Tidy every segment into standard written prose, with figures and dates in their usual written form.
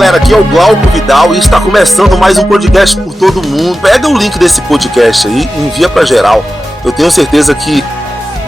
galera, aqui é o Glauco Vidal e está começando mais um podcast por todo mundo. Pega o link desse podcast aí e envia para geral. Eu tenho certeza que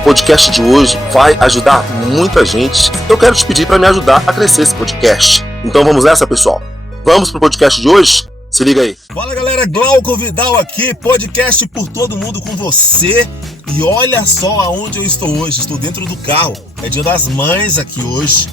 o podcast de hoje vai ajudar muita gente. Eu quero te pedir para me ajudar a crescer esse podcast. Então vamos nessa, pessoal. Vamos pro podcast de hoje? Se liga aí. Fala galera, Glauco Vidal aqui, podcast por todo mundo com você. E olha só aonde eu estou hoje, estou dentro do carro. É Dia das Mães aqui hoje.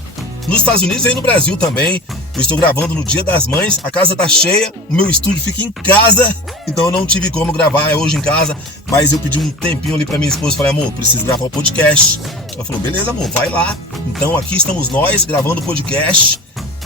Nos Estados Unidos e aí no Brasil também. Eu estou gravando no Dia das Mães, a casa tá cheia, o meu estúdio fica em casa, então eu não tive como gravar, é hoje em casa, mas eu pedi um tempinho ali pra minha esposa, falei, amor, preciso gravar o podcast. Ela falou, beleza amor, vai lá. Então aqui estamos nós gravando o podcast,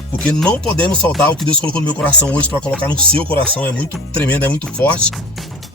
porque não podemos soltar o que Deus colocou no meu coração hoje para colocar no seu coração, é muito tremendo, é muito forte.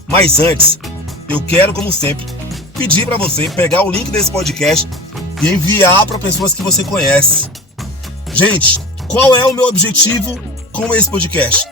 Mas antes, eu quero, como sempre, pedir para você pegar o link desse podcast e enviar para pessoas que você conhece. Gente, qual é o meu objetivo com esse podcast?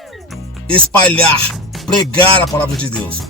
Espalhar, pregar a palavra de Deus,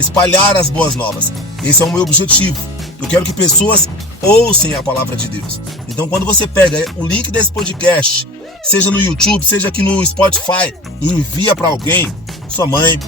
espalhar as boas novas. Esse é o meu objetivo. Eu quero que pessoas ouçam a palavra de Deus. Então, quando você pega o link desse podcast, seja no YouTube, seja aqui no Spotify, e envia para alguém, sua mãe,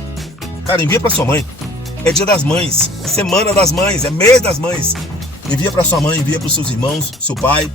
cara, envia para sua mãe. É Dia das Mães, Semana das Mães, é mês das mães. Envia para sua mãe, envia para os seus irmãos, seu pai.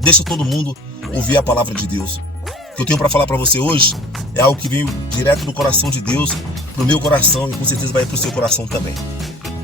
Deixa todo mundo ouvir a palavra de Deus. O que eu tenho para falar para você hoje é algo que veio direto do coração de Deus pro meu coração e com certeza vai pro seu coração também.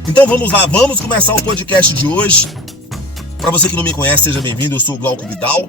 Então vamos lá, vamos começar o podcast de hoje. Para você que não me conhece, seja bem-vindo. Eu sou o Glauco Vidal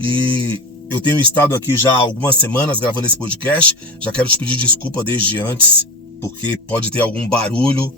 e eu tenho estado aqui já há algumas semanas gravando esse podcast. Já quero te pedir desculpa desde antes, porque pode ter algum barulho.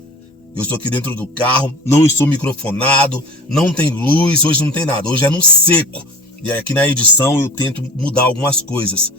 Eu estou aqui dentro do carro, não estou microfonado, não tem luz, hoje não tem nada, hoje é no seco. E aqui na edição eu tento mudar algumas coisas.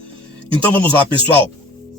Então vamos lá, pessoal.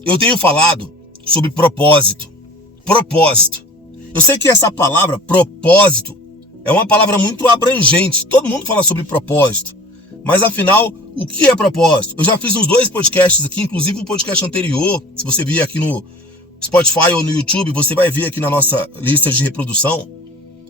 Eu tenho falado sobre propósito. Propósito. Eu sei que essa palavra, propósito, é uma palavra muito abrangente. Todo mundo fala sobre propósito. Mas afinal, o que é propósito? Eu já fiz uns 2 podcasts aqui, inclusive um podcast anterior. Se você vir aqui no Spotify ou no YouTube, você vai ver aqui na nossa lista de reprodução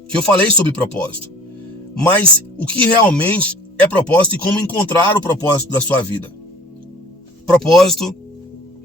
que eu falei sobre propósito. Mas o que realmente é propósito e como encontrar o propósito da sua vida? Propósito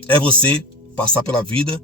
é você passar pela vida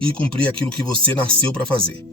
e cumprir aquilo que você nasceu para fazer.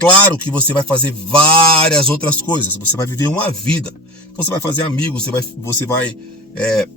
Claro que você vai fazer várias outras coisas. Você vai viver uma vida. Então você vai fazer amigos, você vai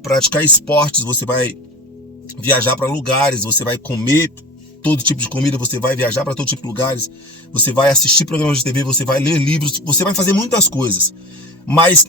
praticar esportes, você vai viajar para lugares, você vai comer todo tipo de comida, você vai viajar para todo tipo de lugares, você vai assistir programas de TV, você vai ler livros, você vai fazer muitas coisas. Mas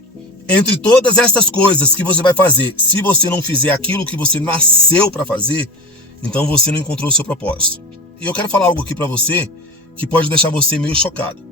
entre todas estas coisas que você vai fazer, se você não fizer aquilo que você nasceu para fazer, então você não encontrou o seu propósito. E eu quero falar algo aqui para você que pode deixar você meio chocado.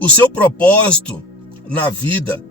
O seu propósito na vida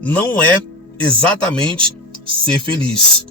não é exatamente ser feliz.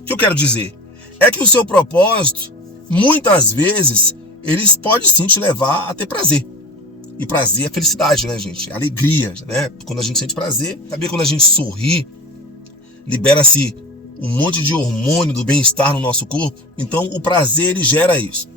O que eu quero dizer é que o seu propósito, muitas vezes, eles podem sim te levar a ter prazer. E prazer é felicidade, né, gente? Alegria, né? Quando a gente sente prazer, sabe, quando a gente sorri, libera-se um monte de hormônio do bem-estar no nosso corpo. Então, o prazer, ele gera isso.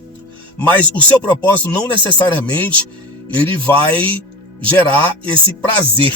Mas o seu propósito não necessariamente ele vai gerar esse prazer.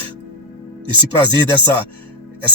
Esse prazer essa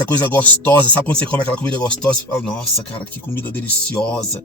coisa gostosa. Sabe quando você come aquela comida gostosa? Você fala, nossa, cara, que comida deliciosa.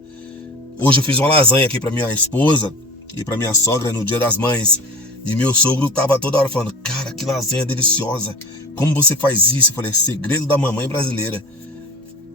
Hoje eu fiz uma lasanha aqui para minha esposa e para minha sogra no Dia das Mães. E meu sogro tava toda hora falando, cara, que lasanha deliciosa. Como você faz isso? Eu falei, é segredo da mamãe brasileira.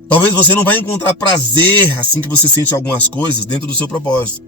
Talvez você não vai encontrar prazer assim que você sente algumas coisas dentro do seu propósito.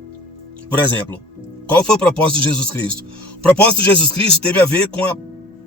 Por exemplo, qual foi o propósito de Jesus Cristo? O propósito de Jesus Cristo teve a ver com a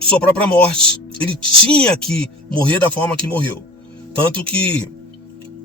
sua própria morte. Ele tinha que morrer da forma que morreu. Tanto que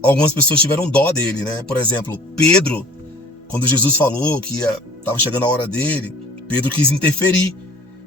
algumas pessoas tiveram dó dele, né? Por exemplo, Pedro, quando Jesus falou que estava chegando a hora dele, Pedro quis interferir.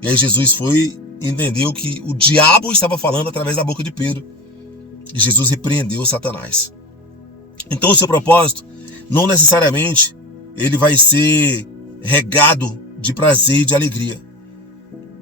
E aí Jesus foi e entendeu que o diabo estava falando através da boca de Pedro. E Jesus repreendeu Satanás. Então o seu propósito, não necessariamente, ele vai ser regado de prazer e de alegria.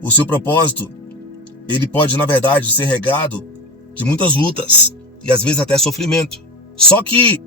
O seu propósito, ele pode, na verdade, ser regado de muitas lutas. E às vezes até sofrimento. Só que,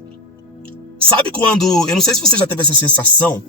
sabe quando... Eu não sei se você já teve essa sensação.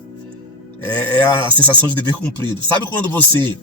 É a sensação de dever cumprido. Sabe quando você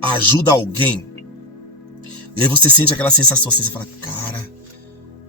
ajuda alguém e aí você sente aquela sensação assim, você fala, cara,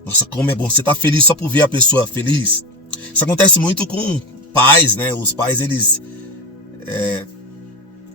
Nossa, como é bom você tá feliz só por ver a pessoa feliz. Isso acontece muito com pais, né? Os pais, eles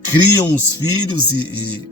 criam os filhos e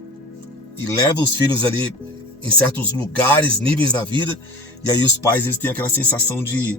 levam os filhos ali em certos lugares, níveis da vida. E aí os pais, eles têm aquela sensação de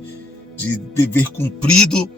dever cumprido.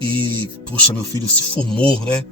E, puxa, meu filho se formou, né?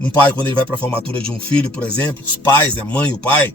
Um pai, quando ele vai para a formatura de um filho, por exemplo, os pais, a mãe, o pai,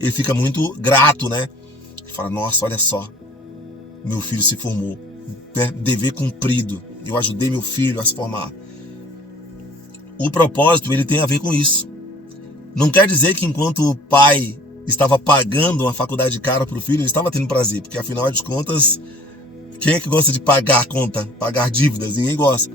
ele fica muito grato, né? Ele fala, nossa, olha só, meu filho se formou, né? Dever cumprido, eu ajudei meu filho a se formar. O propósito, ele tem a ver com isso. Não quer dizer que enquanto o pai estava pagando uma faculdade cara para o filho, ele estava tendo prazer, porque afinal de contas, quem é que gosta de pagar a conta, pagar dívidas? Ninguém gosta.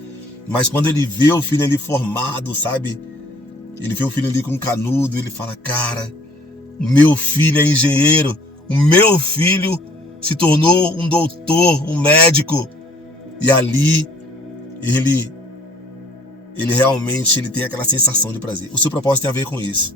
Mas quando ele vê o filho ali formado, sabe? Ele vê o filho ali com canudo, ele fala, cara, o meu filho é engenheiro, o meu filho se tornou um doutor, um médico. E ali, ele realmente tem aquela sensação de prazer. O seu propósito tem a ver com isso.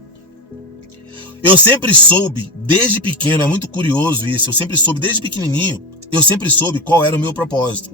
Eu sempre soube, desde pequeno, é muito curioso isso, eu sempre soube, desde pequenininho, eu sempre soube qual era o meu propósito.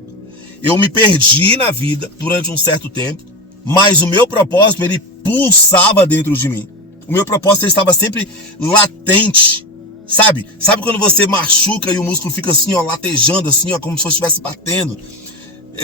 Eu me perdi na vida durante um certo tempo, mas o meu propósito, ele pulsava dentro de mim. O meu propósito, ele estava sempre latente, sabe? Sabe quando você machuca e o músculo fica assim, ó, latejando, assim, ó, como se estivesse batendo?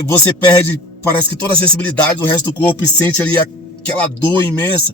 Você perde, parece que toda a sensibilidade do resto do corpo e sente ali aquela dor imensa.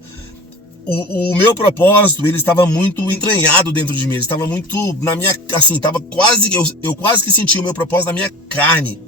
O meu propósito, ele estava muito entranhado dentro de mim, ele estava muito na minha, assim, estava quase, eu quase que senti o meu propósito na minha carne.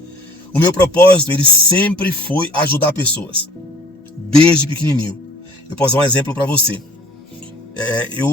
O meu propósito, ele sempre foi ajudar pessoas, desde pequenininho. Eu posso dar um exemplo para você.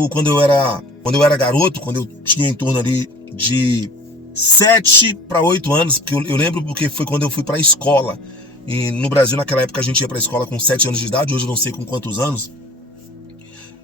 Quando eu era garoto, quando eu tinha em torno ali de 7 para 8 anos, porque eu lembro porque foi quando eu fui para a escola. E no Brasil, naquela época, a gente ia para a escola com 7 anos de idade, hoje eu não sei com quantos anos.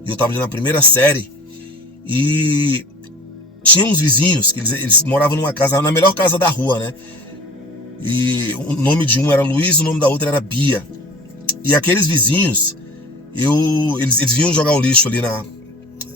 Eu estava ali na primeira série e tinha uns vizinhos que eles moravam numa casa, na melhor casa da rua, né? E o nome de um era Luiz, o nome da outra era Bia. E aqueles vizinhos, eles vinham jogar o lixo ali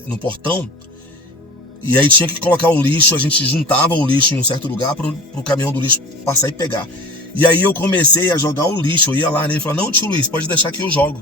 no portão. E aí tinha que colocar o lixo, a gente juntava o lixo em um certo lugar para o caminhão do lixo passar e pegar. E aí eu comecei a jogar o lixo, eu ia lá nele e falava, não, tio Luiz, pode deixar que eu jogo.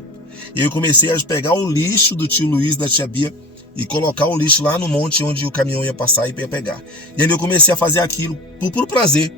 E aí eu comecei a pegar o lixo do tio Luiz, da tia Bia, e colocar o lixo lá no monte onde o caminhão ia passar e ia pegar. E aí eu comecei a fazer aquilo por prazer.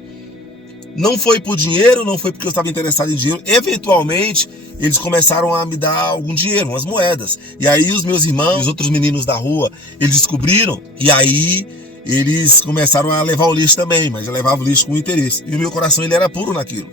Não foi por dinheiro, não foi porque eu estava interessado em dinheiro. Eventualmente, eles começaram a me dar algum dinheiro, umas moedas. E aí os meus irmãos, os outros meninos da rua, eles descobriram. E aí eles começaram a levar o lixo também, mas eu levava o lixo com interesse. E o meu coração, ele era puro naquilo.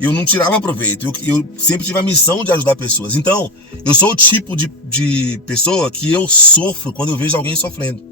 Eu não tirava proveito. Eu sempre tive a missão de ajudar pessoas. Então, eu sou o tipo de pessoa que eu sofro quando eu vejo alguém sofrendo.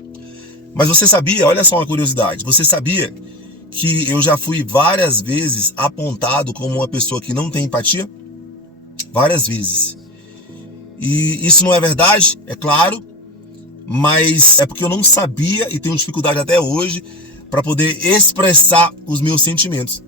Mas você sabia, olha só uma curiosidade, você sabia que eu já fui várias vezes apontado como uma pessoa que não tem empatia? Várias vezes. E isso não é verdade, é claro, mas é porque eu não sabia e tenho dificuldade até hoje para poder expressar os meus sentimentos.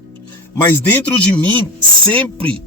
Mas dentro de mim sempre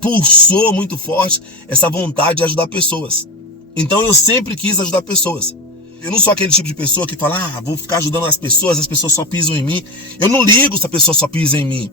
pulsou muito forte essa vontade de ajudar pessoas. Então eu sempre quis ajudar pessoas. Eu não sou aquele tipo de pessoa que fala, vou ficar ajudando as pessoas só pisam em mim. Eu não ligo se a pessoa só pisa em mim.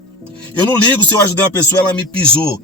Eu não ligo se eu ajudei uma pessoa e ela me pisou.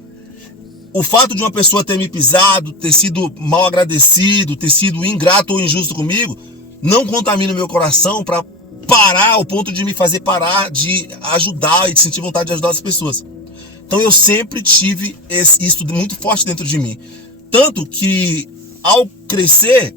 O fato de uma pessoa ter me pisado, ter sido mal agradecido, ter sido ingrato ou injusto comigo, não contamina o meu coração para parar ao ponto de me fazer parar de ajudar e de sentir vontade de ajudar as pessoas. Então eu sempre tive isso muito forte dentro de mim. Tanto que ao crescer,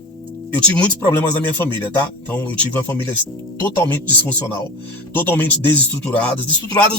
eu tive muitos problemas na minha família, tá? Então eu tive uma família totalmente disfuncional, totalmente desestruturadas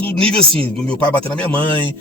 do nível assim, do meu pai bater na minha mãe,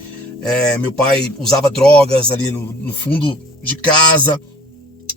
meu pai usava drogas ali no fundo de casa,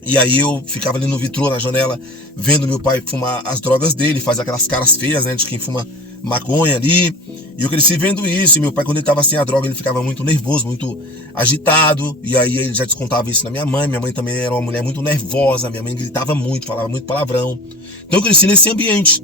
e aí eu ficava ali no vitrô, na janela, vendo meu pai fumar as drogas dele, faz aquelas caras feias, né, de quem fuma maconha ali, e eu cresci vendo isso, e meu pai, quando ele tava sem a droga, ele ficava muito nervoso, muito agitado, e aí ele já descontava isso na minha mãe também era uma mulher muito nervosa, minha mãe gritava muito, falava muito palavrão, então eu cresci nesse ambiente,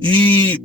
e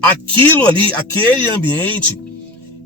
aquilo ali, aquele ambiente,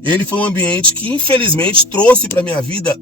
ele foi um ambiente que infelizmente trouxe para minha vida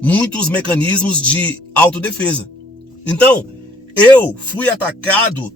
muitos mecanismos de autodefesa. Então, Eu fui atacado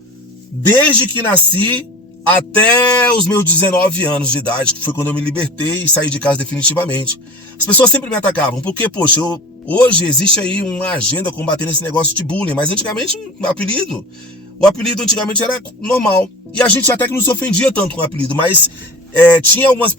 desde que nasci até os meus 19 anos de idade, que foi quando eu me libertei e saí de casa definitivamente. As pessoas sempre me atacavam, porque, poxa, hoje existe aí uma agenda combatendo esse negócio de bullying, mas antigamente o apelido antigamente era normal. E a gente até que não se ofendia tanto com o apelido, mas existiam algumas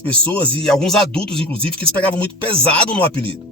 pessoas e alguns adultos, inclusive, que eles pegavam muito pesado no apelido.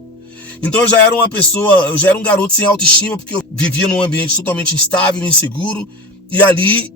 Então eu já era um garoto sem autoestima, porque eu vivia num ambiente totalmente instável, inseguro, e ali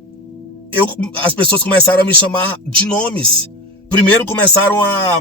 as pessoas começaram a me chamar de nomes. Primeiro começaram a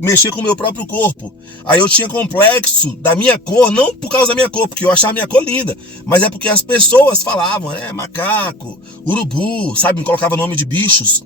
mexer com o meu próprio corpo. Aí eu tinha complexo da minha cor, não por causa da minha cor, porque eu achava a minha cor linda, mas é porque as pessoas falavam, macaco, urubu, sabe, me colocava nome de bichos.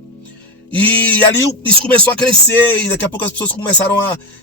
E ali isso começou a crescer, e daqui a pouco as pessoas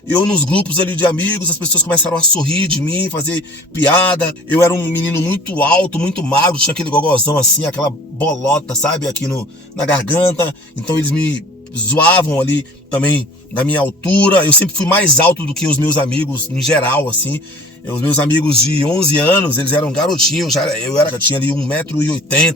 eu nos grupos ali de amigos, as pessoas começaram a sorrir de mim, fazer piada. Eu era um menino muito alto, muito magro, tinha aquele gogozão assim, aquela bolota, sabe, aqui na garganta. Então eles me zoavam ali também da minha altura. Eu sempre fui mais alto do que os meus amigos em geral, assim. Os meus amigos de 11 anos, eles eram garotinhos, eu tinha ali 1,80 m.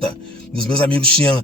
Os meus amigos tinham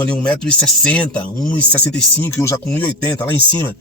ali 1,60 m, 1,65 m, eu já com 1,80 m lá em cima.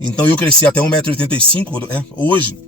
Então eu cresci até 1,85 m hoje.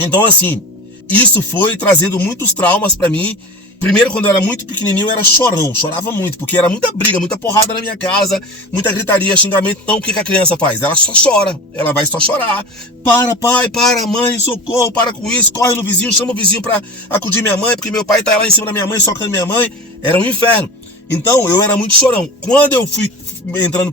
Então assim, isso foi trazendo muitos traumas pra mim. Primeiro, quando eu era muito pequenininho, eu era chorão, chorava muito, porque era muita briga, muita porrada na minha casa, muita gritaria, xingamento. Então o que a criança faz? Ela só chora, ela vai só chorar. Para, pai, para, mãe, socorro, para com isso, corre no vizinho, chama o vizinho pra acudir minha mãe, porque meu pai tá lá em cima da minha mãe, socando minha mãe. Era um inferno. Então eu era muito chorão. Quando eu fui entrando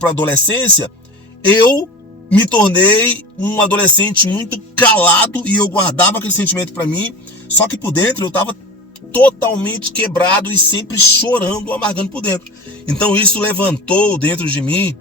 pra adolescência, eu me tornei um adolescente muito calado e eu guardava aquele sentimento pra mim, só que por dentro eu tava totalmente quebrado e sempre chorando, amargando por dentro. Então isso levantou dentro de mim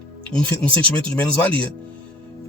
um sentimento de menos-valia.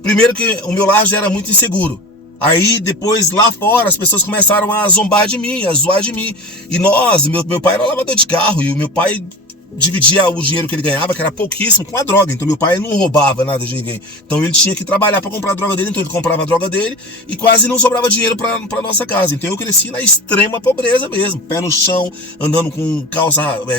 Primeiro que o meu lar já era muito inseguro. Aí depois lá fora as pessoas começaram a zombar de mim, a zoar de mim. E meu pai era lavador de carro e o meu pai dividia o dinheiro que ele ganhava, que era pouquíssimo, com a droga. Então meu pai não roubava nada de ninguém. Então ele tinha que trabalhar para comprar a droga dele, então ele comprava a droga dele e quase não sobrava dinheiro para nossa casa. Então eu cresci na extrema pobreza mesmo, pé no chão, andando com calça,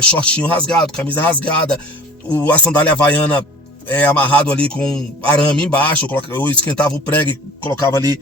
shortinho rasgado, camisa rasgada, a sandália havaiana amarrado ali com arame embaixo. Eu esquentava o prego e colocava ali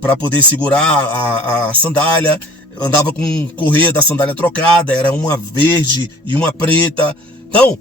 para poder segurar a sandália. Andava com correia da sandália trocada, era uma verde e uma preta. Então,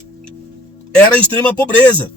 era extrema pobreza.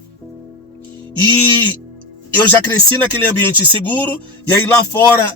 E eu já cresci naquele ambiente inseguro, e aí lá fora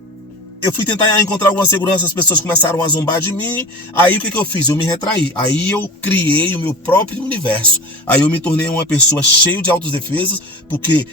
eu fui tentar encontrar alguma segurança, as pessoas começaram a zombar de mim. Aí o que eu fiz? Eu me retraí. Aí eu criei o meu próprio universo. Aí eu me tornei uma pessoa cheia de autodefesas, porque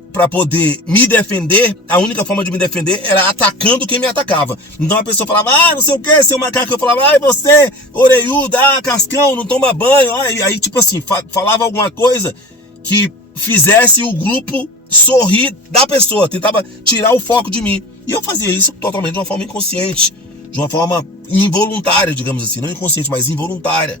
para poder me defender, a única forma de me defender era atacando quem me atacava. Então a pessoa falava, não sei o que, seu macaco. Eu falava, você, orelhudo, cascão, não toma banho. Aí tipo assim, falava alguma coisa que fizesse o grupo sorrir da pessoa, tentava tirar o foco de mim. E eu fazia isso totalmente de uma forma inconsciente, de uma forma involuntária, digamos assim, não inconsciente, mas involuntária.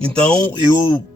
Então eu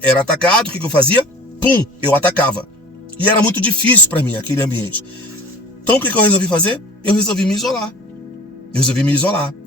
era atacado, o que eu fazia? Pum, eu atacava. E era muito difícil para mim aquele ambiente. Então o que eu resolvi fazer? Eu resolvi me isolar.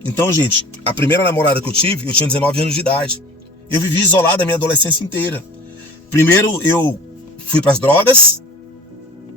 Então, gente, a primeira namorada que eu tive, eu tinha 19 anos de idade. Eu vivi isolado a minha adolescência inteira. Primeiro eu fui para as drogas,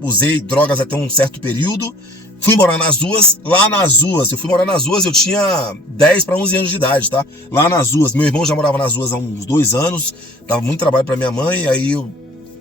usei drogas até um certo período, fui morar nas ruas. Lá nas ruas, eu fui morar nas ruas, eu tinha 10 para 11 anos de idade, tá? Lá nas ruas, meu irmão já morava nas ruas há uns 2 anos, dava muito trabalho para minha mãe, aí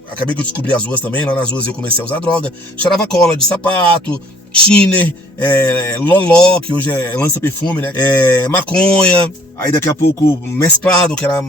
acabei que eu descobri as ruas também. Lá nas ruas eu comecei a usar droga, cheirava cola de sapato, thinner, loló, que hoje é lança-perfume, né? Maconha, aí daqui a pouco mesclado, que era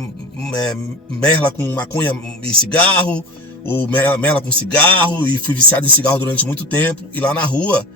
merla com maconha e cigarro, ou merla com cigarro, e fui viciado em cigarro durante muito tempo. E lá na rua,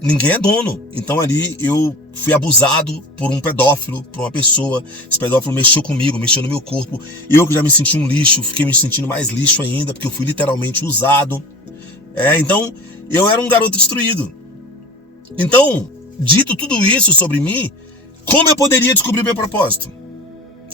ninguém é dono. Então ali eu fui abusado por um pedófilo, por uma pessoa. Esse pedófilo mexeu comigo, mexeu no meu corpo. Eu que já me senti um lixo, fiquei me sentindo mais lixo ainda, porque eu fui literalmente usado. Então eu era um garoto destruído. Então, dito tudo isso sobre mim, como eu poderia descobrir o meu propósito?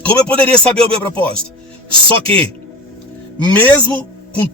Como eu poderia saber o meu propósito? Só que, mesmo com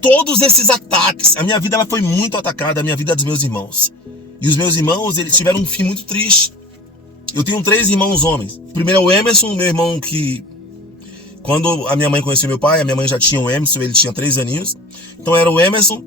todos esses ataques, a minha vida ela foi muito atacada, a minha vida dos meus irmãos. E os meus irmãos, eles tiveram um fim muito triste. Eu tenho 3 irmãos homens. Primeiro é o Emerson, meu irmão que... Quando a minha mãe conheceu meu pai, a minha mãe já tinha o Emerson, ele tinha 3 aninhos. Então era o Emerson,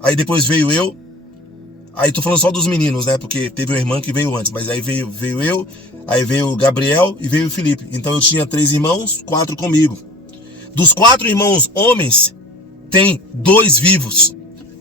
aí depois veio eu. Aí tô falando só dos meninos, né? Porque teve uma irmã que veio antes, mas aí veio eu, aí veio o Gabriel e veio o Felipe. Então eu tinha 3 irmãos, 4 comigo. Dos 4 irmãos homens, tem 2 vivos.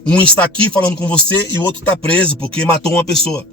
Um está aqui falando com você e o outro está preso porque matou uma pessoa.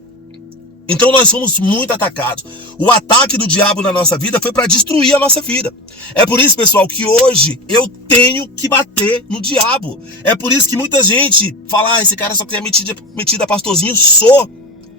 Então nós somos muito atacados. O ataque do diabo na nossa vida foi para destruir a nossa vida. É por isso, pessoal, que hoje eu tenho que bater no diabo. É por isso que muita gente fala, esse cara só quer metida pastorzinho. Sou.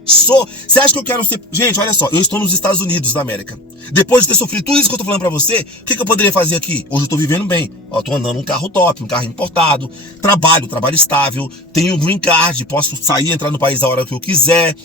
Você acha que eu quero ser... Gente, olha só, eu estou nos Estados Unidos da América. Depois de ter sofrido tudo isso que eu tô falando pra você, o que eu poderia fazer aqui? Hoje eu tô vivendo bem. Ó, tô andando um carro top, um carro importado, trabalho estável, tenho um green card, posso sair e entrar no país a hora que eu quiser.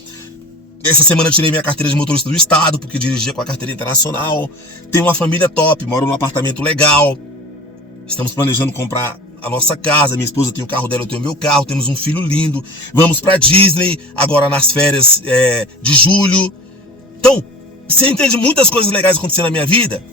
Essa semana eu tirei minha carteira de motorista do estado, porque dirigia com a carteira internacional. Tenho uma família top, moro num apartamento legal. Estamos planejando comprar a nossa casa. Minha esposa tem o carro dela, eu tenho o meu carro. Temos um filho lindo. Vamos pra Disney, agora nas férias de julho. Então, você entende muitas coisas legais acontecendo na minha vida?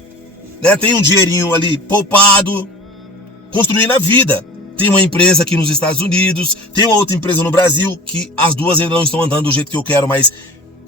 Né? Tem um dinheirinho ali poupado, construindo a vida. Tem uma empresa aqui nos Estados Unidos, tem uma outra empresa no Brasil, que as duas ainda não estão andando do jeito que eu quero, mas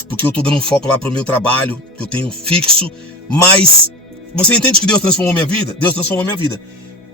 porque eu estou dando um foco lá para o meu trabalho, que eu tenho fixo. Mas você entende que Deus transformou minha vida? Deus transformou minha vida.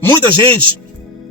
Muita gente,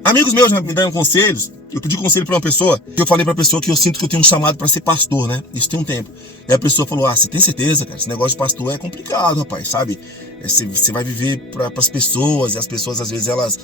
amigos meus me deram conselhos. Eu pedi conselho para uma pessoa, eu falei para a pessoa que eu sinto que eu tenho um chamado para ser pastor, né? Isso tem um tempo. E a pessoa falou, você tem certeza, cara? Esse negócio de pastor é complicado, rapaz, sabe? Você vai viver para as pessoas, e as pessoas às vezes elas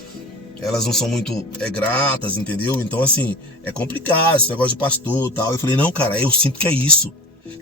não são muito gratas, entendeu? Então, assim, é complicado esse negócio de pastor e tal. Eu falei, não, cara, eu sinto que é isso.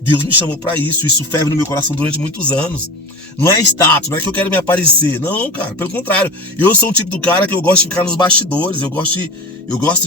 Deus me chamou pra isso ferve no meu coração durante muitos anos. Não é status, não é que eu quero me aparecer. Não, cara, pelo contrário. Eu sou um tipo do cara que eu gosto de ficar nos bastidores. Eu gosto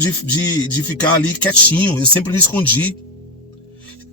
de ficar ali quietinho. Eu sempre me escondi.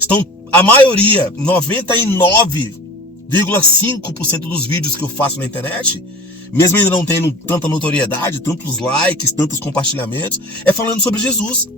Então, a maioria, 99,5% dos vídeos que eu faço na internet, mesmo ainda não tendo tanta notoriedade, tantos likes, tantos compartilhamentos, é falando sobre Jesus.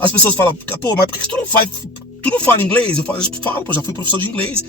As pessoas falam, pô, mas por que tu não faz... Tu não fala inglês? Eu falo, pô, já fui professor de inglês.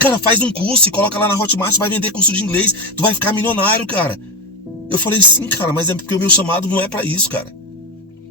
Cara, faz um curso e coloca lá na Hotmart, tu vai vender curso de inglês, tu vai ficar milionário, cara. Eu falei, sim, cara, mas é porque o meu chamado não é pra isso, cara.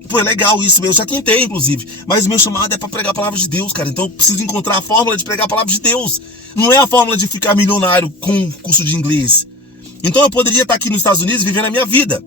Pô, é legal isso, eu já tentei, inclusive, mas o meu chamado é pra pregar a palavra de Deus, cara. Então eu preciso encontrar a fórmula de pregar a palavra de Deus. Não é a fórmula de ficar milionário com curso de inglês. Então eu poderia estar aqui nos Estados Unidos vivendo a minha vida.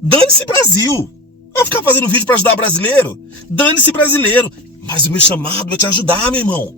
Dane-se Brasil. Vai ficar fazendo vídeo pra ajudar brasileiro? Dane-se brasileiro. Mas o meu chamado é te ajudar, meu irmão.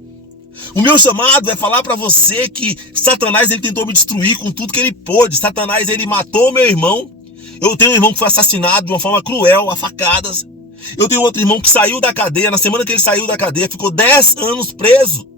O meu chamado é falar pra você que Satanás, ele tentou me destruir com tudo que ele pôde. Satanás, ele matou meu irmão. Eu tenho um irmão que foi assassinado de uma forma cruel, a facadas. Eu tenho outro irmão que saiu da cadeia. Na semana que ele saiu da cadeia, ficou 10 anos preso.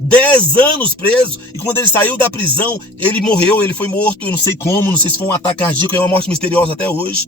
10 anos preso. E quando ele saiu da prisão, ele morreu, ele foi morto. Eu não sei como, não sei se foi um ataque cardíaco, é uma morte misteriosa até hoje.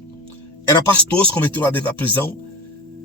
Era pastor, se converteu lá dentro da prisão.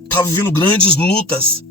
Tava vivendo grandes lutas.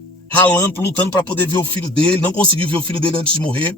Lutando para poder ver o filho dele, não conseguiu ver o filho dele antes de morrer.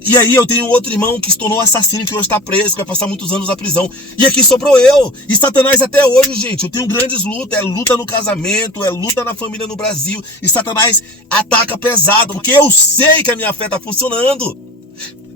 E aí eu tenho outro irmão que se tornou assassino, que hoje está preso, que vai passar muitos anos na prisão. E aqui sobrou eu. E Satanás até hoje, gente, eu tenho grandes lutas. É luta no casamento, é luta na família no Brasil. E Satanás ataca pesado, porque eu sei que a minha fé está funcionando.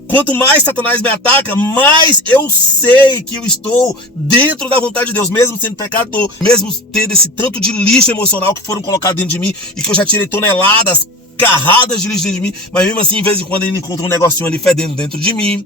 Quanto mais Satanás me ataca, mais eu sei que eu estou dentro da vontade de Deus, mesmo sendo pecador, mesmo tendo esse tanto de lixo emocional que foram colocados dentro de mim e que eu já tirei toneladas, carradas de lixo dentro de mim, mas mesmo assim, de vez em quando ele encontra um negocinho ali fedendo dentro de mim.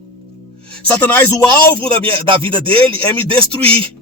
Satanás, o alvo da vida dele é me destruir.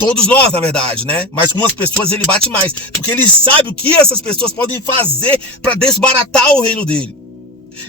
Todos nós, na verdade, né? Mas com umas pessoas ele bate mais, porque ele sabe o que essas pessoas podem fazer para desbaratar o reino dele.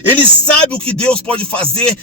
Ele sabe o que Deus pode fazer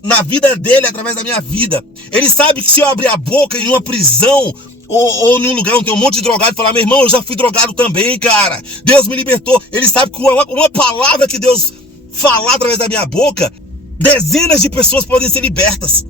na vida dele através da minha vida. Ele sabe que se eu abrir a boca em uma prisão ou em um lugar onde tem um monte de drogado e falar, meu irmão, eu já fui drogado também, cara. Deus me libertou. Ele sabe que uma palavra que Deus falar através da minha boca, dezenas de pessoas podem ser libertas.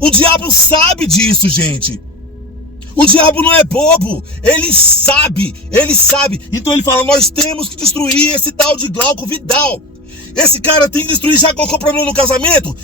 O diabo sabe disso, gente. O diabo não é bobo. Ele sabe. Então ele fala, nós temos que destruir esse tal de Glauco Vidal. Esse cara tem que destruir, já colocou problema no casamento,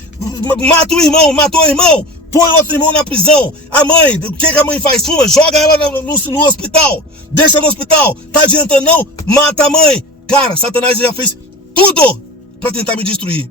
mata o irmão, matou o irmão, põe outro irmão na prisão. A mãe, o que a mãe faz? Fuma, joga ela no hospital, deixa no hospital, tá adiantando não? Mata a mãe, Cara, Satanás já fez tudo para tentar me destruir.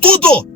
Tudo!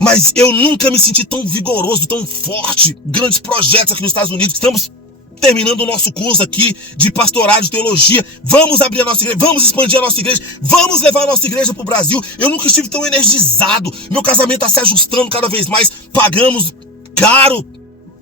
Mas eu nunca me senti tão vigoroso, tão forte. Grandes projetos aqui nos Estados Unidos. Estamos terminando o nosso curso aqui de pastorado, de teologia. Vamos abrir a nossa igreja, vamos expandir a nossa igreja, vamos levar a nossa igreja para o Brasil. Eu nunca estive tão energizado. Meu casamento está se ajustando cada vez mais. Pagamos caro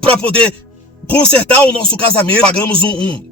para poder consertar o nosso casamento. Pagamos um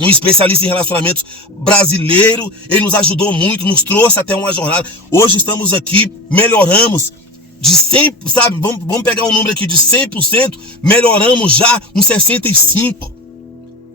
especialista em relacionamentos brasileiro. Ele nos ajudou muito, nos trouxe até uma jornada. Hoje estamos aqui, melhoramos de 100%, sabe? Vamos pegar um número aqui de 100%, melhoramos já uns 65%.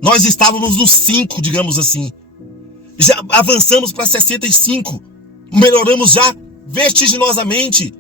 Nós estávamos nos 5%, digamos assim. Já avançamos para 65%. Melhoramos já vertiginosamente.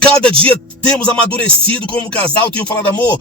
Cada dia temos amadurecido como casal. Eu tenho falado, amor,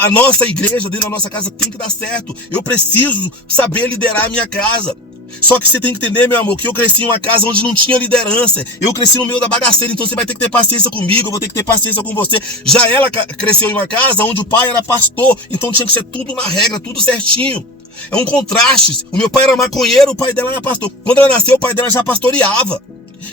a nossa igreja dentro da nossa casa tem que dar certo. Eu preciso saber liderar a minha casa. Só que você tem que entender, meu amor, que eu cresci em uma casa onde não tinha liderança. Eu cresci no meio da bagaceira, então você vai ter que ter paciência comigo, eu vou ter que ter paciência com você. Já ela cresceu em uma casa onde o pai era pastor, então tinha que ser tudo na regra, tudo certinho. É um contraste. O meu pai era maconheiro, o pai dela era pastor. Quando ela nasceu, o pai dela já pastoreava.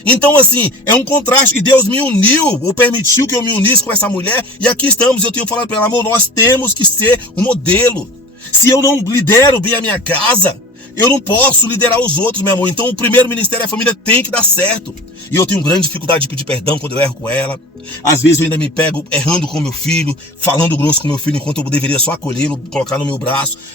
Então, assim, é um contraste. E Deus me uniu, ou permitiu que eu me unisse com essa mulher. E aqui estamos. Eu tenho falado para ela, amor, nós temos que ser um modelo. Se eu não lidero bem a minha casa, eu não posso liderar os outros, meu amor. Então o primeiro ministério da família tem que dar certo. E eu tenho grande dificuldade de pedir perdão quando eu erro com ela. Às vezes eu ainda me pego errando com meu filho, falando grosso com meu filho, enquanto eu deveria só acolhê-lo, colocar no meu braço,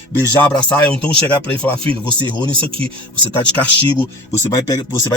beijar, abraçar, ou então chegar pra ele e falar, filho, você errou nisso aqui, você tá de castigo, você vai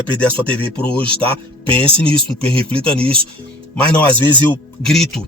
perder a sua TV por hoje, tá? Pense nisso, reflita nisso. Mas não, às vezes eu grito.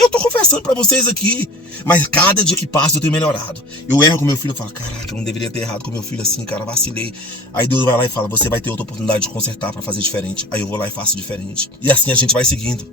Eu tô confessando pra vocês aqui, mas cada dia que passa eu tenho melhorado. Eu erro com meu filho, eu falo, caraca, eu não deveria ter errado com meu filho assim, cara, vacilei. Aí Deus vai lá e fala, você vai ter outra oportunidade de consertar pra fazer diferente. Aí eu vou lá e faço diferente. E assim a gente vai seguindo.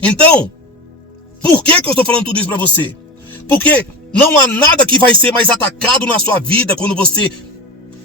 Então, por que eu estou falando tudo isso pra você? Porque não há nada que vai ser mais atacado na sua vida quando você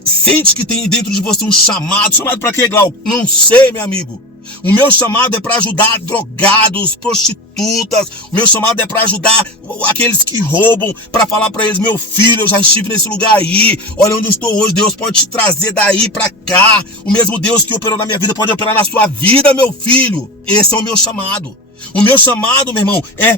sente que tem dentro de você um chamado. Chamado pra quê, Glau? Não sei, meu amigo. O meu chamado é para ajudar drogados, prostitutas. O meu chamado é para ajudar aqueles que roubam, para falar para eles, meu filho, eu já estive nesse lugar aí. Olha onde eu estou hoje, Deus pode te trazer daí para cá. O mesmo Deus que operou na minha vida pode operar na sua vida, meu filho. Esse é o meu chamado. O meu chamado, meu irmão, é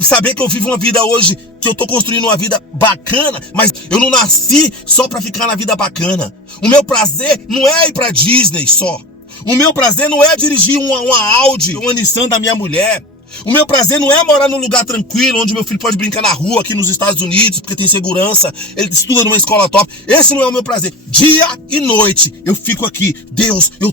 saber que eu vivo uma vida hoje, que eu tô construindo uma vida bacana, mas eu não nasci só para ficar na vida bacana. O meu prazer não é ir para Disney só. O meu prazer não é dirigir uma Audi, uma Nissan da minha mulher. O meu prazer não é morar num lugar tranquilo, onde meu filho pode brincar na rua aqui nos Estados Unidos, porque tem segurança, ele estuda numa escola top. Esse não é o meu prazer. Dia e noite eu fico aqui. Deus, eu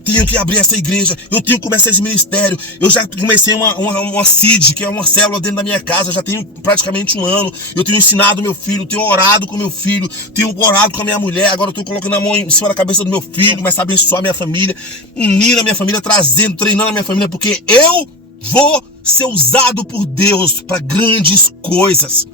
tenho que abrir essa igreja, eu tenho que começar esse ministério. Eu já comecei uma CID, que é uma célula dentro da minha casa, já tenho praticamente 1 ano. Eu tenho ensinado meu filho, tenho orado com meu filho, tenho orado com a minha mulher. Agora eu tô colocando a mão em cima da cabeça do meu filho, começar a abençoar a minha família, unindo a minha família, trazendo, treinando a minha família, porque eu vou ser usado por Deus para grandes coisas.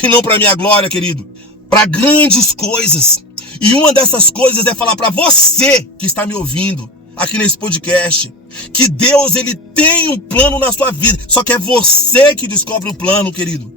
E não para minha glória, querido. Para grandes coisas. E uma dessas coisas é falar para você que está me ouvindo aqui nesse podcast, que Deus, ele tem um plano na sua vida. Só que é você que descobre o plano, querido.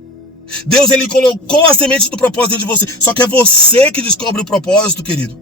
Deus, ele colocou a semente do propósito dentro de você. Só que é você que descobre o propósito, querido.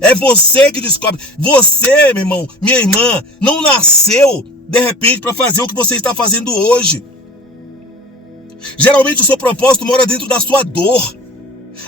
É você que descobre. Você, meu irmão, minha irmã, não nasceu de repente para fazer o que você está fazendo hoje. Geralmente o seu propósito mora dentro da sua dor.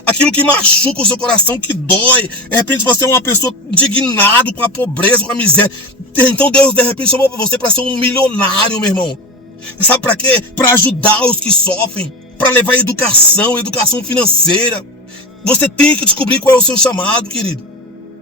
Aquilo que machuca o seu coração, que dói. De repente você é uma pessoa indignada com a pobreza, com a miséria. Então Deus de repente chamou você para ser um milionário, meu irmão. Sabe para quê? Para ajudar os que sofrem, para levar educação financeira. Você tem que descobrir qual é o seu chamado, querido.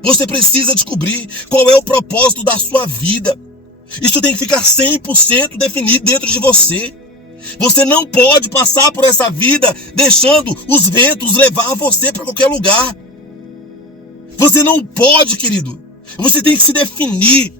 Você precisa descobrir qual é o propósito da sua vida. Isso tem que ficar 100% definido dentro de você. Você não pode passar por essa vida deixando os ventos levar você para qualquer lugar. Você não pode, querido. Você tem que se definir.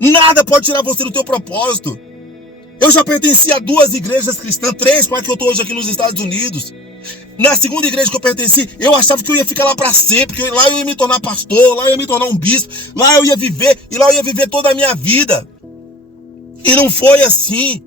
Nada pode tirar você do teu propósito. Eu já pertenci a 2 igrejas cristãs, 3 com a que eu estou hoje aqui nos Estados Unidos. Na segunda igreja que eu pertenci, eu achava que eu ia ficar lá para sempre, que lá eu ia me tornar pastor, lá eu ia me tornar um bispo, lá eu ia viver, e lá eu ia viver toda a minha vida. E não foi assim.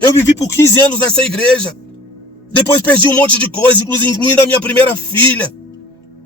Eu vivi por 15 anos nessa igreja. Depois perdi um monte de coisa, incluindo a minha primeira filha.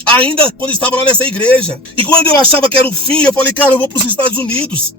Ainda quando estava lá nessa igreja. E quando eu achava que era o fim, eu falei, cara, eu vou para os Estados Unidos.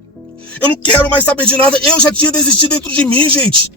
Eu não quero mais saber de nada. Eu já tinha desistido dentro de mim, gente.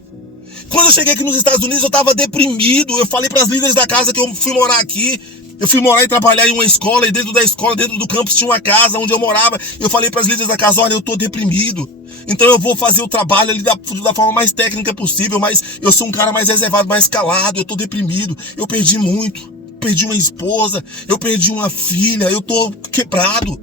Quando eu cheguei aqui nos Estados Unidos, eu estava deprimido. Eu falei para as líderes da casa que eu fui morar aqui. Eu fui morar e trabalhar em uma escola. E dentro da escola, dentro do campus, tinha uma casa onde eu morava. Eu falei para as líderes da casa, olha, eu estou deprimido. Então eu vou fazer o trabalho ali da forma mais técnica possível. Mas eu sou um cara mais reservado, mais calado. Eu estou deprimido. Eu perdi muito. Perdi uma esposa. Eu perdi uma filha. Eu estou quebrado.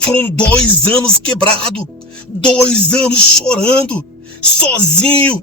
Foram 2 anos quebrado. 2 anos chorando. Sozinho.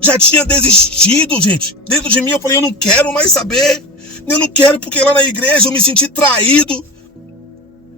Já tinha desistido, gente. Dentro de mim eu falei, eu não quero mais saber. Eu não quero porque lá na igreja eu me senti traído.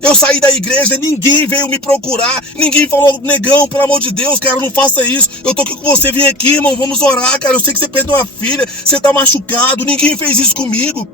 Eu saí da igreja, ninguém veio me procurar. Ninguém falou, negão, pelo amor de Deus, cara, não faça isso. Eu tô aqui com você, vem aqui, irmão, vamos orar, cara. Eu sei que você perdeu uma filha, você tá machucado. Ninguém fez isso comigo.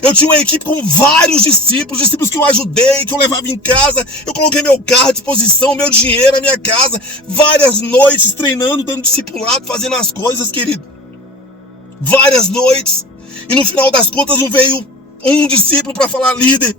Eu tinha uma equipe com vários discípulos que eu ajudei, que eu levava em casa. Eu coloquei meu carro à disposição, meu dinheiro, a minha casa. Várias noites treinando, dando discipulado, fazendo as coisas, querido. Várias noites. E no final das contas não veio um discípulo para falar, líder.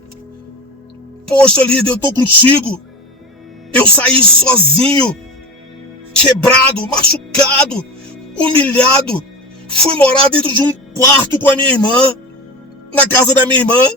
Poxa, líder, eu tô contigo. Eu saí sozinho, quebrado, machucado, humilhado. Fui morar dentro de um quarto com a minha irmã. Na casa da minha irmã,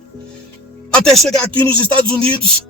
até chegar aqui nos Estados Unidos,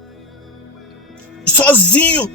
sozinho.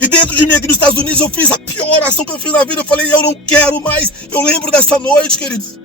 E dentro de mim aqui nos Estados Unidos eu fiz a pior oração que eu fiz na vida. Eu falei, eu não quero mais. Eu lembro dessa noite, queridos.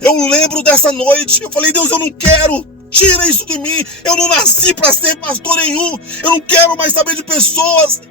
Eu lembro dessa noite. Eu falei, Deus, eu não quero. Tira isso de mim. Eu não nasci para ser pastor nenhum. Eu não quero mais saber de pessoas.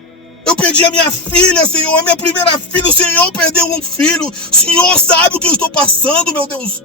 Eu perdi a minha filha, Senhor, a minha primeira filha. O Senhor perdeu um filho. O Senhor sabe o que eu estou passando, meu Deus.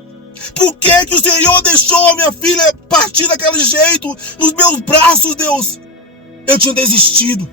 Por que o Senhor deixou a minha filha partir daquele jeito, nos meus braços, Deus? Eu tinha desistido.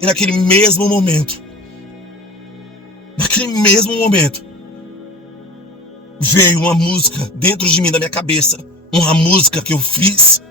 E naquele mesmo momento, veio uma música dentro de mim, da minha cabeça. Uma música que eu fiz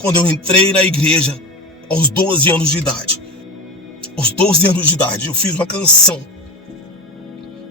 quando eu entrei na igreja, aos 12 anos de idade. Aos 12 anos de idade, eu fiz uma canção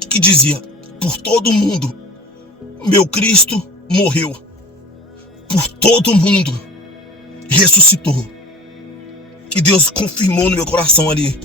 que dizia, por todo mundo, meu Cristo morreu. Por todo mundo ressuscitou. E Deus confirmou no meu coração ali.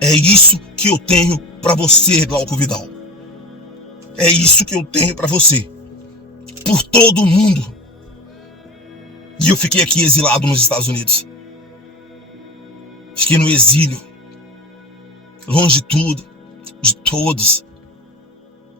É isso que eu tenho para você, Glauco Vidal. É isso que eu tenho para você. Por todo mundo. E eu fiquei aqui exilado nos Estados Unidos. Fiquei no exílio. Longe de tudo, de todos.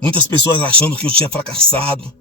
Muitas pessoas achando que eu tinha fracassado.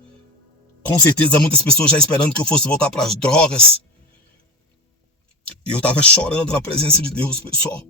Com certeza muitas pessoas já esperando que eu fosse voltar para as drogas. E eu estava chorando na presença de Deus, pessoal.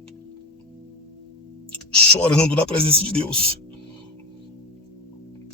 Chorando na presença de Deus.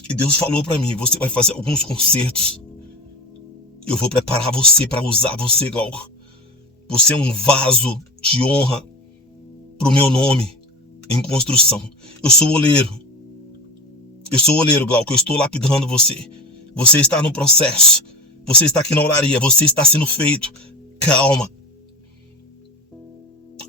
E Deus falou para mim, você vai fazer alguns concertos. Eu vou preparar você para usar você, Glauco. Você é um vaso de honra para o meu nome em construção. Eu sou oleiro. Eu sou oleiro, Glauco, eu estou lapidando você. Você está no processo. Você está aqui na olaria, você está sendo feito. Calma.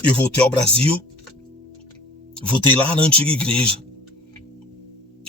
Eu voltei ao Brasil. Voltei lá na antiga igreja.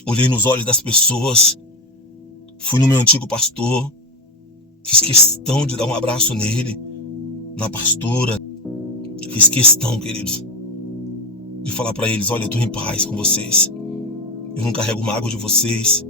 Olhei nos olhos das pessoas. Fui no meu antigo pastor. Fiz questão de dar um abraço nele. Na pastora. Fiz questão, queridos, de falar para eles, olha, eu estou em paz com vocês. Eu não carrego mágoa de vocês.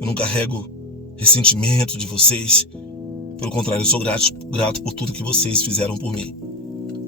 Eu não carrego ressentimento de vocês. Pelo contrário, eu sou grato por tudo que vocês fizeram por mim.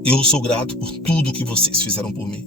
Eu sou grato por tudo que vocês fizeram por mim.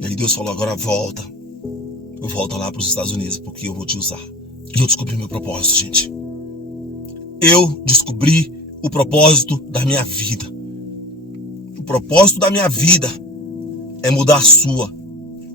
E aí Deus falou, agora volta. Volta lá para os Estados Unidos, porque eu vou te usar. E eu descobri meu propósito, gente. Eu descobri o propósito da minha vida. O propósito da minha vida é mudar a sua.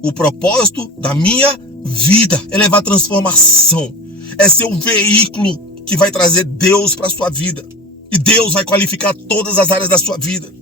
O propósito da minha vida é levar transformação. É ser um veículo que vai trazer Deus para a sua vida. E Deus vai qualificar todas as áreas da sua vida.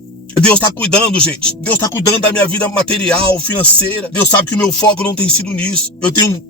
Deus está cuidando, gente. Deus está cuidando da minha vida material, financeira. Deus sabe que o meu foco não tem sido nisso. Eu tenho,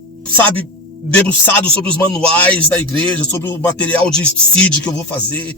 debruçado sobre os manuais da igreja, sobre o material de seed que eu vou fazer.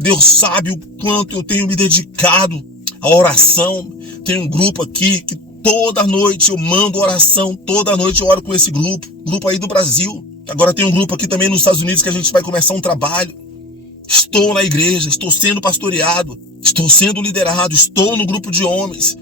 Deus sabe o quanto eu tenho me dedicado à oração. Tem um grupo aqui que toda noite eu mando oração, toda noite eu oro com esse grupo aí do Brasil. Agora tem um grupo aqui também nos Estados Unidos que a gente vai começar um trabalho. Estou na igreja, estou sendo pastoreado, estou sendo liderado, estou no grupo de homens.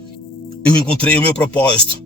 Eu encontrei o meu propósito.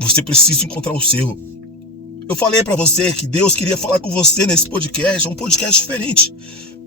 Você precisa encontrar o seu. Eu falei para você que Deus queria falar com você nesse podcast, é um podcast diferente.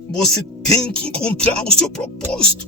Você tem que encontrar o seu propósito.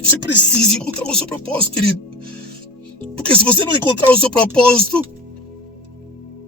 Você precisa encontrar o seu propósito, querido. Porque se você não encontrar o seu propósito,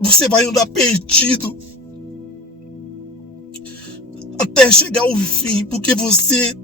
você vai andar perdido até chegar ao fim, porque você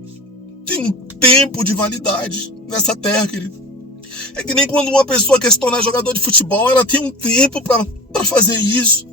tem um tempo de validade nessa terra, querido. É que nem quando uma pessoa quer se tornar jogador de futebol, ela tem um tempo para fazer isso.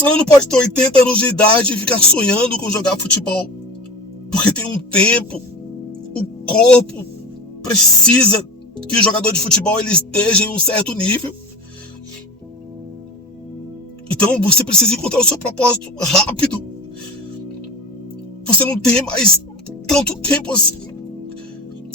Ela não pode ter 80 anos de idade e ficar sonhando com jogar futebol, porque tem um tempo. O corpo precisa que o jogador de futebol ele esteja em um certo nível. Então você precisa encontrar o seu propósito rápido. Você não tem mais tanto tempo assim.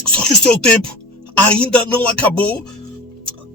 Só que o seu tempo ainda não acabou.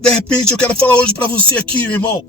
De repente eu quero falar hoje pra você aqui, meu irmão.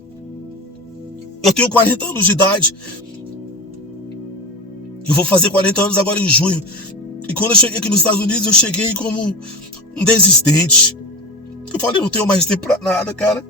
Eu tenho 40 anos de idade. Eu vou fazer 40 anos agora em junho. E quando eu cheguei aqui nos Estados Unidos, eu cheguei como um desistente. Eu falei, não tenho mais tempo pra nada, cara.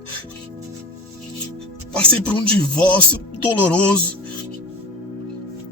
Passei por um divórcio doloroso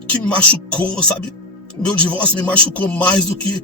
que me machucou, sabe? Meu divórcio me machucou mais do que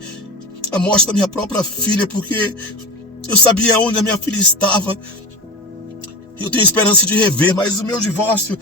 a morte da minha própria filha, porque eu sabia onde a minha filha estava. Eu tenho esperança de rever, mas o meu divórcio,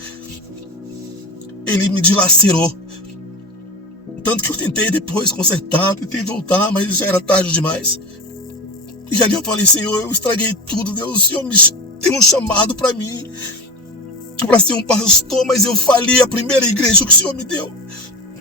ele me dilacerou. Tanto que eu tentei depois consertar, tentei voltar, mas já era tarde demais. E ali eu falei, Senhor, eu estraguei tudo, Deus, o Senhor me tem um chamado para mim, para ser um pastor, mas eu fali a primeira igreja que o Senhor me deu,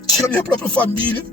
que é a minha própria família.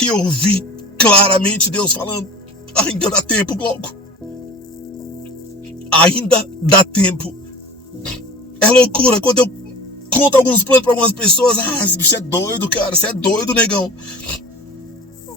E eu ouvi claramente Deus falando, ainda dá tempo, Glauco. Ainda dá tempo. É loucura quando eu conto alguns planos para algumas pessoas. Ah, esse bicho é doido, cara. Você é doido, negão.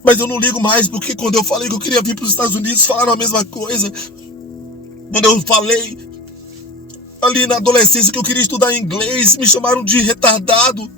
Mas eu não ligo mais, porque quando eu falei que eu queria vir para os Estados Unidos, falaram a mesma coisa. Quando eu falei ali na adolescência que eu queria estudar inglês, me chamaram de retardado.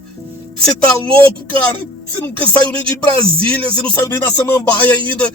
Você tá louco, cara? Você nunca saiu nem de Brasília, você não saiu nem da Samambaia ainda.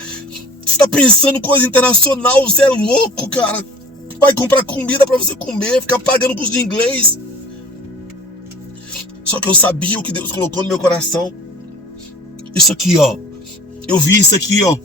Você tá pensando coisa internacional, você é louco, cara. Vai comprar comida pra você comer, ficar pagando curso de inglês. Só que eu sabia o que Deus colocou no meu coração. Isso aqui, ó. Eu vi isso aqui, ó.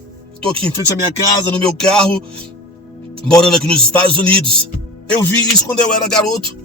Tô aqui em frente à minha casa, no meu carro, morando aqui nos Estados Unidos. Eu vi isso quando eu era garoto.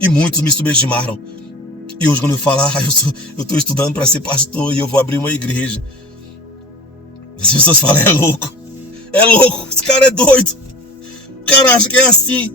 E muitos me subestimaram. E hoje quando eu falar, eu tô estudando para ser pastor e eu vou abrir uma igreja, as pessoas falam, é louco. É louco, esse cara é doido. O cara acha que é assim.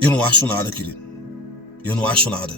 Eu não acho nada, querido. Eu não acho nada.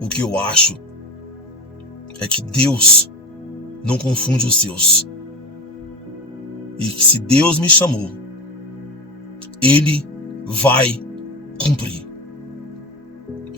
O que eu acho é que Deus não confunde os seus. E que se Deus me chamou, Ele vai cumprir.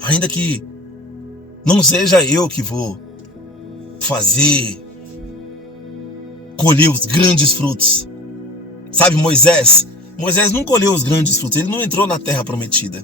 Ainda que não seja eu que vou colher os grandes frutos. Sabe, Moisés não colheu os grandes frutos, ele não entrou na terra prometida.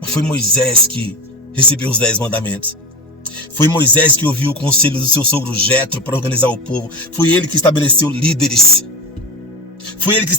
Mas foi Moisés que recebeu os 10 mandamentos. Foi Moisés que ouviu o conselho do seu sogro Jetro para organizar o povo. Foi ele que estabeleceu líderes. Foi ele que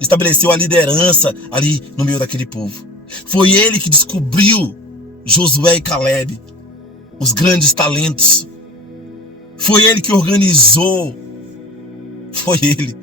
estabeleceu a liderança ali no meio daquele povo. Foi ele que descobriu Josué e Caleb, os grandes talentos. Foi ele que organizou. Foi ele.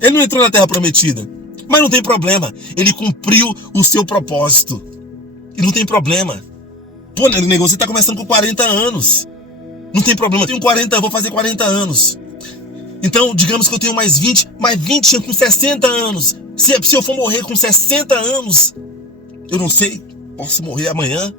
Ele não entrou na terra prometida, mas não tem problema. Ele cumpriu o seu propósito. E não tem problema. Pô, negócio, você tá começando com 40 anos. Não tem problema. Eu tenho 40, vou fazer 40 anos. Então, digamos que eu tenho mais 20 com 60 anos. Se eu for morrer com 60 anos, eu não sei, posso morrer amanhã,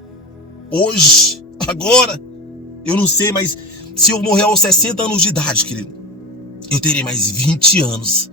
hoje, agora, eu não sei, mas se eu morrer aos 60 anos de idade, querido, eu terei mais 20 anos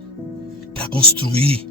para construir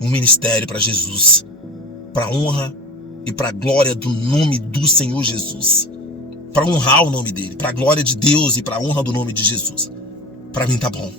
um ministério para Jesus, para honra e para glória do nome do Senhor Jesus, para honrar o nome dele, para a glória de Deus e para a honra do nome de Jesus. Para mim tá bom.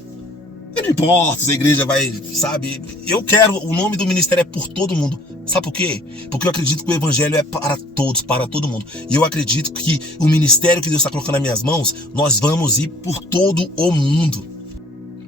Eu não importa se a igreja vai, sabe? Eu quero, o nome do ministério é por todo mundo. Sabe por quê? Porque eu acredito que o evangelho é para todos, para todo mundo. E eu acredito que o ministério que Deus está colocando nas minhas mãos, nós vamos ir por todo o mundo.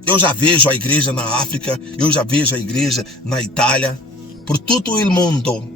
Eu já vejo a igreja na África, eu já vejo a igreja na Itália, por todo o mundo.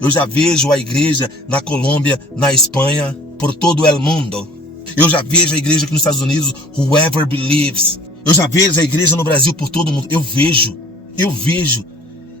Eu já vejo a igreja na Colômbia, na Espanha, por todo o mundo. Eu já vejo a igreja aqui nos Estados Unidos, whoever believes. Eu já vejo a igreja no Brasil por todo mundo. Eu vejo.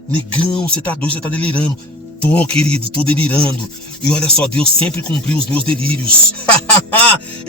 Negão, você tá doido, você tá delirando. Tô, querido, tô delirando. E olha só, Deus sempre cumpriu os meus delírios.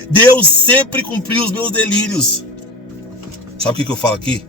Deus sempre cumpriu os meus delírios. Sabe o que eu falo aqui?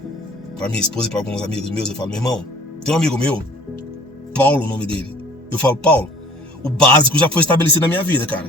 Pra minha esposa e pra alguns amigos meus, eu falo, meu irmão, tem um amigo meu, Paulo, o nome dele. Eu falo, Paulo, o básico já foi estabelecido na minha vida, cara.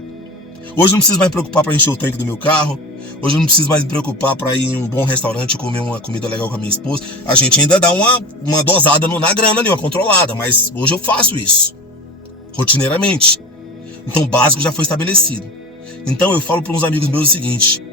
Hoje eu não preciso mais me preocupar pra encher o tanque do meu carro. Hoje eu não preciso mais me preocupar pra ir em um bom restaurante e comer uma comida legal com a minha esposa. A gente ainda dá uma dosada na grana ali, uma controlada. Mas hoje eu faço isso, rotineiramente. Então o básico já foi estabelecido. Então eu falo para uns amigos meus o seguinte: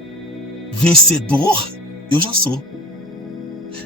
vencedor eu já sou.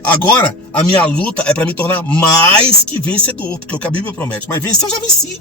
Agora a minha luta é pra me tornar mais que vencedor, porque é o que a Bíblia promete. Mas vencer eu já venci.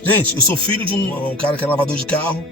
Gente, eu sou filho de um cara que é lavador de carro,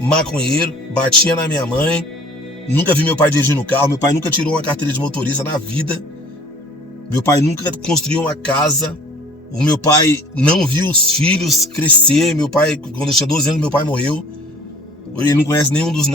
maconheiro, batia na minha mãe, nunca vi meu pai dirigir no carro, meu pai nunca tirou uma carteira de motorista na vida, meu pai nunca construiu uma casa, o meu pai não viu os filhos crescer, meu pai, quando eu tinha 12 anos, meu pai morreu, ele não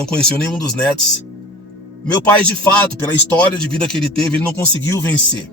conheceu nenhum dos netos. Meu pai, de fato, pela história de vida que ele teve, ele não conseguiu vencer.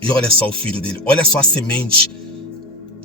E olha só o filho dele, olha só a semente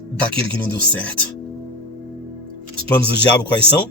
daquele que não deu certo. Os planos do diabo quais são?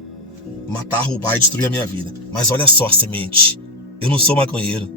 Matar, roubar e destruir a minha vida. Mas olha só a semente. Eu não sou maconheiro.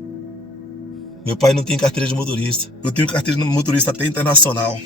Meu pai não tem carteira de motorista. Eu tenho carteira de motorista até internacional.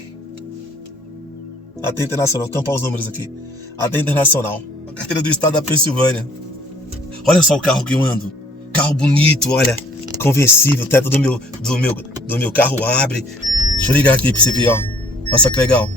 Até internacional. Vou tampar os números aqui. Até internacional. A carteira do estado da Pensilvânia. Olha só o carro que eu ando. Carro bonito, olha. Conversível. O teto do meu carro abre. Deixa eu ligar aqui pra você ver, ó. Nossa, que legal.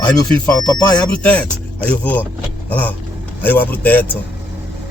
Aí meu filho fala, papai, abre o teto. Aí eu vou, ó. Olha lá, ó. Aí eu abro o teto.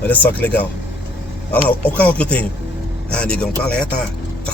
Olha só que legal. Olha lá, olha o carro que eu tenho. Ah, negão, tá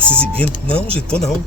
se exibindo. Não, gente, tô não.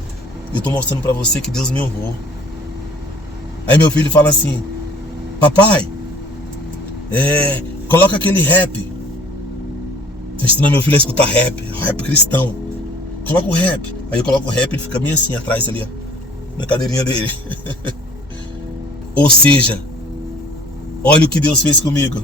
Eu tô mostrando pra você que Deus me honrou. Aí meu filho fala assim, papai, coloca aquele rap. Tô ensinando meu filho a escutar rap cristão. Coloca o rap. Aí eu coloco o rap e ele fica bem assim atrás ali, ó, na cadeirinha dele. Ou seja, olha o que Deus fez comigo.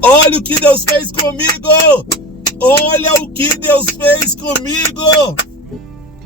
Olha o que Deus fez comigo. Olha o que Deus fez comigo.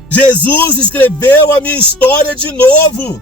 Jesus escreveu a minha história de novo.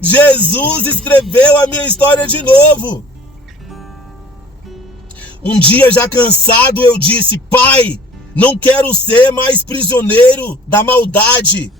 Jesus escreveu a minha história de novo. Um dia, já cansado, eu disse, pai, não quero ser mais prisioneiro da maldade.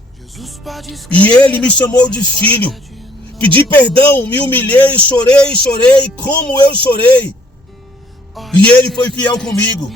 E ele me chamou de filho. Pedi perdão, me humilhei, chorei, como eu chorei. E ele foi fiel comigo.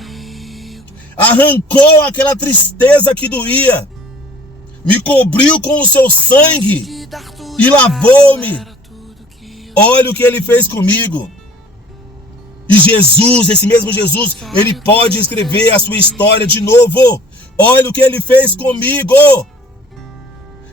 Arrancou aquela tristeza que doía. Me cobriu com o seu sangue e lavou-me. Olha o que ele fez comigo. E Jesus, esse mesmo Jesus, ele pode escrever a sua história de novo. Olha o que ele fez comigo.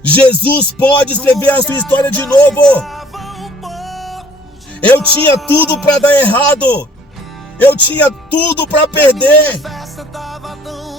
Jesus pode escrever a sua história de novo. Eu tinha tudo para dar errado. Eu tinha tudo para perder.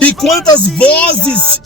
E quantas vozes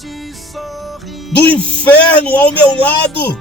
do inferno ao meu lado.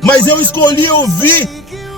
Mas eu escolhi ouvir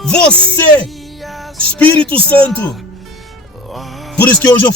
você, Espírito Santo. Por isso que hoje eu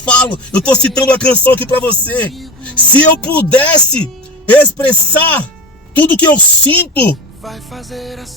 estou citando a canção aqui para você. Se eu pudesse expressar tudo que eu sinto,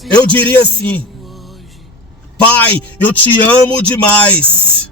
eu diria assim: Pai, eu te amo demais.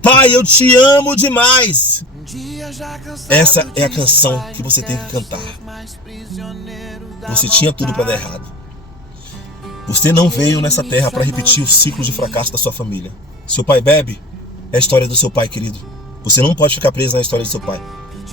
Pai, eu te amo demais. Essa é a canção que você tem que cantar. Você tinha tudo para dar errado. Você não veio nessa terra para repetir o ciclo de fracasso da sua família. Seu pai bebe, é a história do seu pai, querido. Você não pode ficar preso na história do seu pai.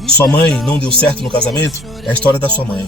Sua mãe não deu certo no casamento, é a história da sua mãe.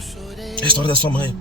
É a história da sua mãe.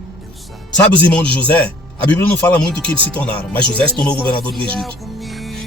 Sabe os irmãos de José? A Bíblia não fala muito o que eles se tornaram, mas José se tornou governador do Egito.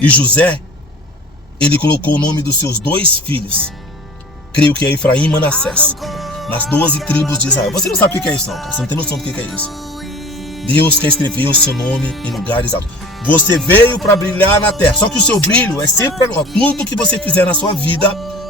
E José, Ele colocou o nome dos seus 2 filhos. Creio que é Efraim e Manassés. Nas 12 tribos de Israel. Você não sabe o que é isso não, cara. Você não tem noção do que é isso. Deus quer escrever o seu nome em lugares altos. Você veio para brilhar na terra. Só que o seu brilho é sempre para tudo que você fizer na sua vida,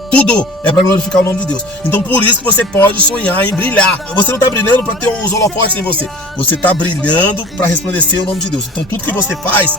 tudo é para glorificar o nome de Deus. Então por isso que você pode sonhar em brilhar. Você não está brilhando para ter os holofotes em você. Você está brilhando para resplandecer o nome de Deus. Então tudo que você faz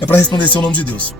é para resplandecer o nome de Deus.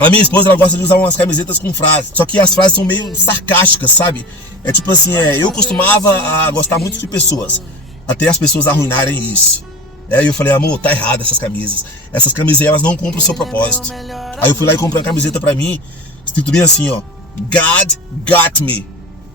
A minha esposa, ela gosta de usar umas camisetas com frases. Só que as frases são meio sarcásticas, sabe? É tipo assim, eu costumava a gostar muito de pessoas, até as pessoas arruinarem isso. Aí eu falei, amor, tá errado essas camisas. Essas camisas, elas não cumprem o seu propósito. Aí eu fui lá e comprei uma camiseta pra mim, escrito bem assim, ó. God got me.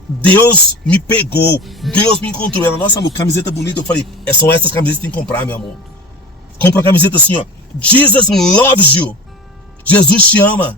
Deus me pegou. Deus me encontrou. Ela, nossa, amor, camiseta bonita. Eu falei, são essas camisetas que tem que comprar, meu amor. Compra uma camiseta assim, ó. Jesus loves you. Jesus te ama.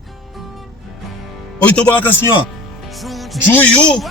Ou então coloca assim, ó. Do you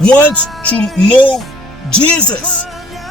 want to know Jesus?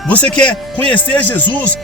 Você quer conhecer Jesus?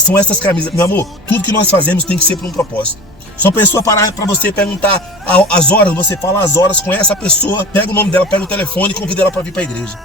São essas camisas. Meu amor, tudo que nós fazemos tem que ser por um propósito. Se uma pessoa parar para você perguntar as horas, você fala as horas com essa pessoa, pega o nome dela, pega o telefone e convida ela para vir para a igreja.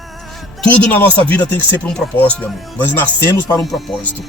Tudo na nossa vida tem que ser por um propósito, meu amor. Nós nascemos para um propósito.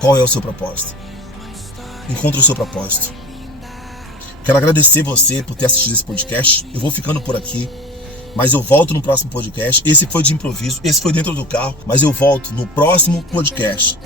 Qual é o seu propósito? Encontre o seu propósito. Quero agradecer você por ter assistido esse podcast. Eu vou ficando por aqui, mas eu volto no próximo podcast. Esse foi de improviso, esse foi dentro do carro, mas eu volto no próximo podcast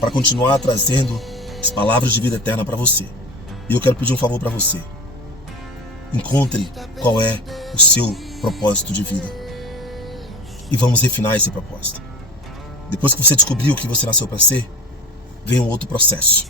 para continuar trazendo as palavras de vida eterna para você. E eu quero pedir um favor para você. Encontre qual é o seu propósito de vida. E vamos refinar esse propósito. Depois que você descobriu o que você nasceu para ser, vem um outro processo.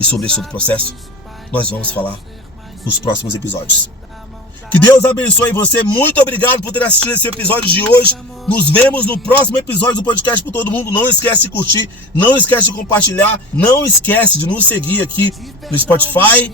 E sobre esse outro processo, nós vamos falar nos próximos episódios. Que Deus abençoe você. Muito obrigado por ter assistido esse episódio de hoje. Nos vemos no próximo episódio do Podcast por Todo Mundo. Não esquece de curtir, não esquece de compartilhar, não esquece de nos seguir aqui no Spotify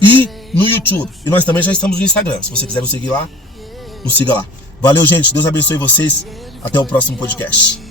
e no YouTube. E nós também já estamos no Instagram. Se você quiser nos seguir lá, nos siga lá. Valeu, gente. Deus abençoe vocês. Até o próximo podcast.